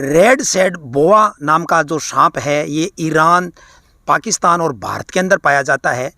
Red said बोआ नाम का जो सांप है ये ईरान, पाकिस्तान और भारत के अंदर पाया जाता है।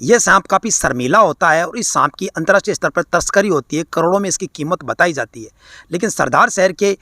यह सांप काफ़ी शर्मीला होता है और इस सांप की अंतर्राष्ट्रीय स्तर पर तस्करी होती है, करोड़ों में इसकी कीमत बताई जाती है। लेकिन सरदार शहर के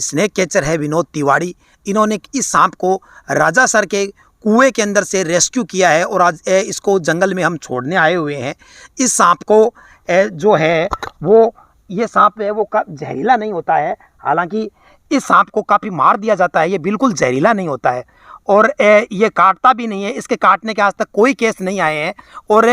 स्नेक कैचर है विनोद तिवारी, इन्होंने इस सांप को राजासर के कुएं के अंदर से रेस्क्यू किया है और आज इसको जंगल में हम छोड़ने आए हुए हैं। इस सांप को जो है वो ये सांप है वो जहरीला नहीं होता है। हालांकि इस सांप को काफ़ी मार दिया जाता है, ये बिल्कुल जहरीला नहीं होता है और ये काटता भी नहीं है। इसके काटने के आज तक कोई केस नहीं आए हैं और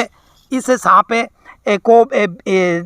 इस सांप को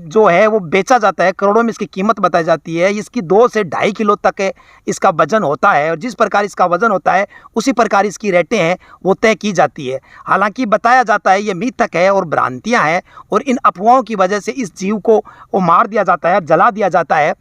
जो है वो बेचा जाता है, करोड़ों में इसकी कीमत बताई जाती है। इसकी 2 से 2.5 किलो तक इसका वजन होता है और जिस प्रकार इसका वजन होता है उसी प्रकार इसकी रेटें हैं वो तय की जाती है। हालांकि बताया जाता है ये मिथक है और भ्रांतियां हैं और इन अफवाहों की वजह से इस जीव को वो मार दिया जाता है, जला दिया जाता है।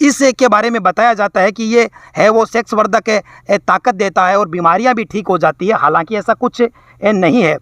इस के बारे में बताया जाता है कि ये है वो सेक्स वर्धक ताकत देता है और बीमारियां भी ठीक हो जाती है। हालांकि ऐसा कुछ नहीं है,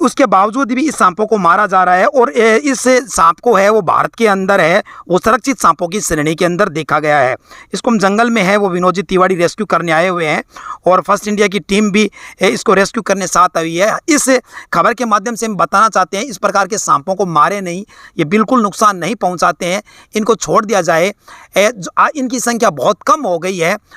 उसके बावजूद भी इस सांपों को मारा जा रहा है और इस सांप को है वो भारत के अंदर है वो संरक्षित सांपों की श्रेणी के अंदर देखा गया है। इसको हम जंगल में है वो विनोद जी तिवारी रेस्क्यू करने आए हुए हैं और फर्स्ट इंडिया की टीम भी इसको रेस्क्यू करने साथ आई है। इस खबर के माध्यम से हम बताना चाहते हैं इस प्रकार के सांपों को मारे नहीं, ये बिल्कुल नुकसान नहीं पहुँचाते हैं, इनको छोड़ दिया जाए। इनकी संख्या बहुत कम हो गई है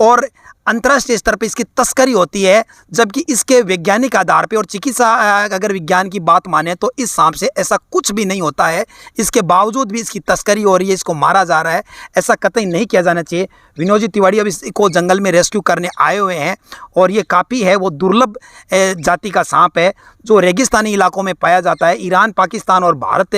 और अंतर्राष्ट्रीय स्तर पर इसकी तस्करी होती है, जबकि इसके वैज्ञानिक आधार पे और चिकित्सा अगर विज्ञान की बात माने तो इस सांप से ऐसा कुछ भी नहीं होता है। इसके बावजूद भी इसकी तस्करी हो रही है, इसको मारा जा रहा है, ऐसा कतई नहीं किया जाना चाहिए। विनोद जी तिवारी अब इसको जंगल में रेस्क्यू करने आए हुए हैं और ये काफ़ी है वो दुर्लभ जाति का सांप है जो रेगिस्तानी इलाकों में पाया जाता है। ईरान, पाकिस्तान और भारत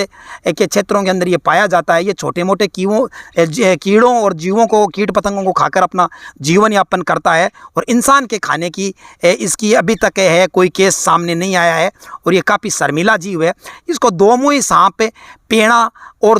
के क्षेत्रों के अंदर ये पाया जाता है। ये छोटे मोटे कीड़ों और जीवों को, कीट पतंगों को खाकर अपना जीवन यापन करता है और इंसान के खाने की इसकी अभी तक है कोई केस सामने नहीं आया है और ये काफ़ी शर्मीला जीव है। इसको दोमुही सांप, पेड़ा और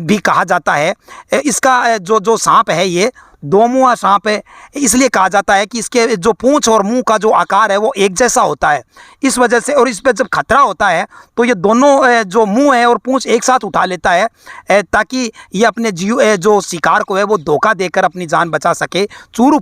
भी कहा जाता है। इसका जो सांप है ये दोमुहा सांप है, इसलिए कहा जाता है कि इसके जो पूंछ और मुंह का जो आकार है वो एक जैसा होता है। इस वजह से और इस पर जब खतरा होता है तो ये दोनों जो मुंह है और पूंछ एक साथ उठा लेता है ताकि ये अपने जो शिकार को है वो धोखा देकर अपनी जान बचा सके। चूरू